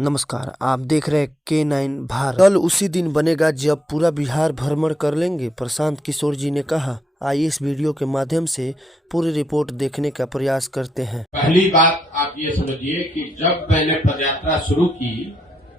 नमस्कार, आप देख रहे हैं K9 भारत। कल उसी दिन बनेगा जब पूरा बिहार भ्रमण कर लेंगे, प्रशांत किशोर जी ने कहा। आइए इस वीडियो के माध्यम से पूरी रिपोर्ट देखने का प्रयास करते हैं। पहली बात आप ये समझिए कि जब मैंने पदयात्रा शुरू की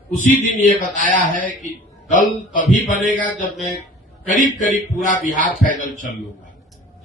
उसी दिन ये बताया है कि दल तभी बनेगा जब मैं करीब करीब पूरा बिहार पैदल चल लूंगा।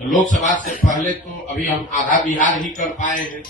तो लोकसभा से पहले तो अभी हम आधा बिहार ही कर पाए हैं,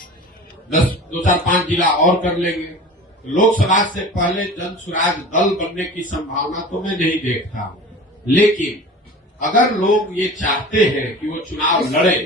2-4-5 जिला और कर लेंगे। लोकसभा से पहले जन स्वराज दल बनने की संभावना तो मैं नहीं देखता हूं, लेकिन अगर लोग ये चाहते हैं कि वो चुनाव लड़े,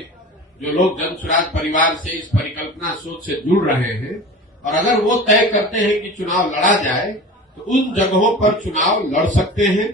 जो लोग जन स्वराज परिवार से इस परिकल्पना सोच से जुड़ रहे हैं, और अगर वो तय करते हैं कि चुनाव लड़ा जाए तो उन जगहों पर चुनाव लड़ सकते हैं।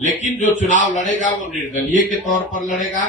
लेकिन जो चुनाव लड़ेगा वो निर्दलीय के तौर पर लड़ेगा।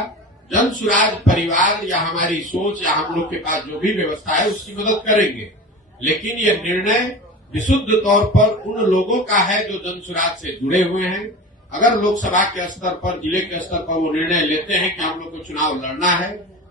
जन स्वराज परिवार या हमारी सोच या हम लोग के पास जो भी व्यवस्था है उसकी मदद करेंगे, लेकिन ये निर्णय विशुद्ध तौर पर उन लोगों का है जो जन स्वराज से जुड़े हुए हैं। अगर लोकसभा के स्तर पर, जिले के स्तर पर वो निर्णय लेते हैं कि हम लोग को चुनाव लड़ना है,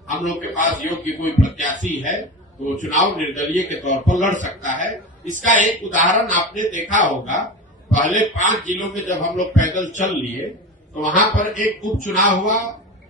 हम लोग के पास योग्य कोई प्रत्याशी है, तो वो चुनाव निर्दलीय के तौर पर लड़ सकता है। इसका एक उदाहरण आपने देखा होगा, पहले 5 जिलों में जब हम लोग पैदल चल लिए तो वहां पर एक उपचुनाव हुआ,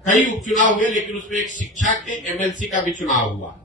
कई उपचुनाव हुए, लेकिन उसमें एक शिक्षा के MLC का भी चुनाव हुआ।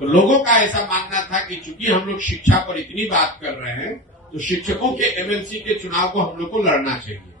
तो लोगों का ऐसा मानना था कि चूंकि हम लोग शिक्षा पर इतनी बात कर रहे हैं तो शिक्षकों के MLC के चुनाव को हम लोग को लड़ना चाहिए।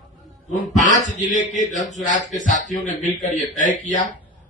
तो उन 5 जिले के जन स्वराज के साथियों ने मिलकर ये तय किया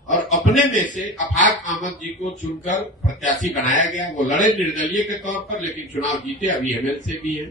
और अपने में से अफाक अहमद जी को चुनकर प्रत्याशी बनाया गया। वो लड़े निर्दलीय के तौर पर, लेकिन चुनाव जीते, अभी MLC भी है।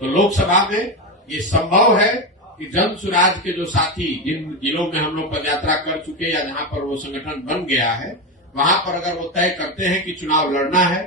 तो लोकसभा में ये संभव है कि जन स्वराज के जो साथी जिन जिलों में हम लोग पदयात्रा कर चुके या जहां पर वो संगठन बन गया है, वहां पर अगर वो तय करते हैं कि चुनाव लड़ना है,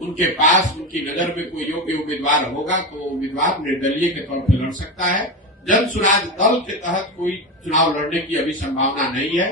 उनके पास उनकी नजर में कोई योग्य उम्मीदवार होगा तो उम्मीदवार निर्दलीय के तौर पर लड़ सकता है। जन स्वराज दल के तहत कोई चुनाव लड़ने की अभी संभावना नहीं है।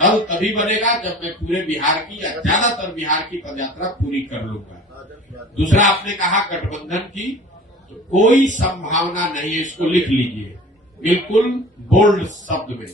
दल तभी बनेगा जब मैं पूरे बिहार की या ज्यादातर बिहार की पदयात्रा पूरी कर लूंगा। दूसरा, आपने कहा गठबंधन की, तो कोई संभावना नहीं है, इसको लिख लीजिए बिल्कुल बोल्ड शब्द में।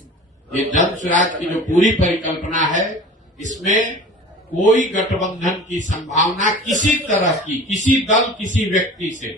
ये जन स्वराज की जो पूरी परिकल्पना है, इसमें कोई गठबंधन की संभावना किसी तरह की, किसी दल, किसी व्यक्ति से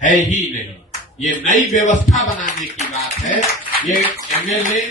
है ही नहीं। ये नई व्यवस्था बनाने की बात है। ये MLA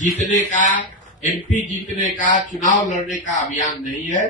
जीतने का, MP जीतने का, चुनाव लड़ने का अभियान नहीं है।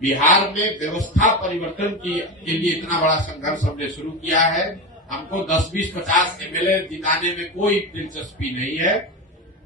बिहार में व्यवस्था परिवर्तन के लिए इतना बड़ा संघर्ष हमने शुरू किया है। हमको 10, 20, 50 MLA जिताने में कोई दिलचस्पी नहीं है,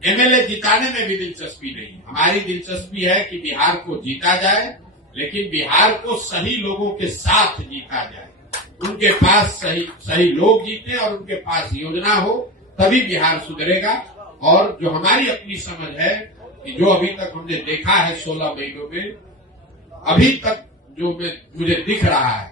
MLA जिताने में भी दिलचस्पी नहीं। हमारी दिलचस्पी है कि बिहार को जीता जाए, लेकिन बिहार को सही लोगों के साथ जीता जाए, उनके पास सही लोग जीते और उनके पास योजना हो, तभी बिहार सुधरेगा। और जो हमारी अपनी समझ है कि जो अभी तक हमने देखा है 16 महीनों में, अभी तक जो मुझे दिख रहा है,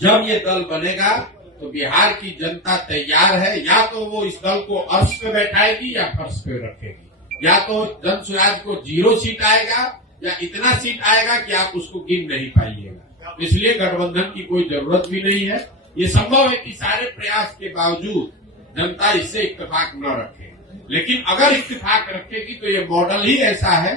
जब ये दल बनेगा तो बिहार की जनता तैयार है। या तो वो इस दल को अर्श पे बैठाएगी या फर्श पे रखेगी, या तो जन स्वराज को 0 सीट आएगा या इतना सीट आएगा कि आप उसको गिन नहीं पाइएगा। इसलिए गठबंधन की कोई जरूरत भी नहीं है। ये संभव है कि सारे प्रयास के बावजूद जनता इससे इत्तेफाक न रखे, लेकिन अगर इत्तेफाक रखेगी तो ये मॉडल ही ऐसा है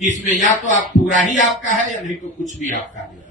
कि इसमें या तो आप पूरा ही आपका है या नहीं तो कुछ भी आपका नहीं।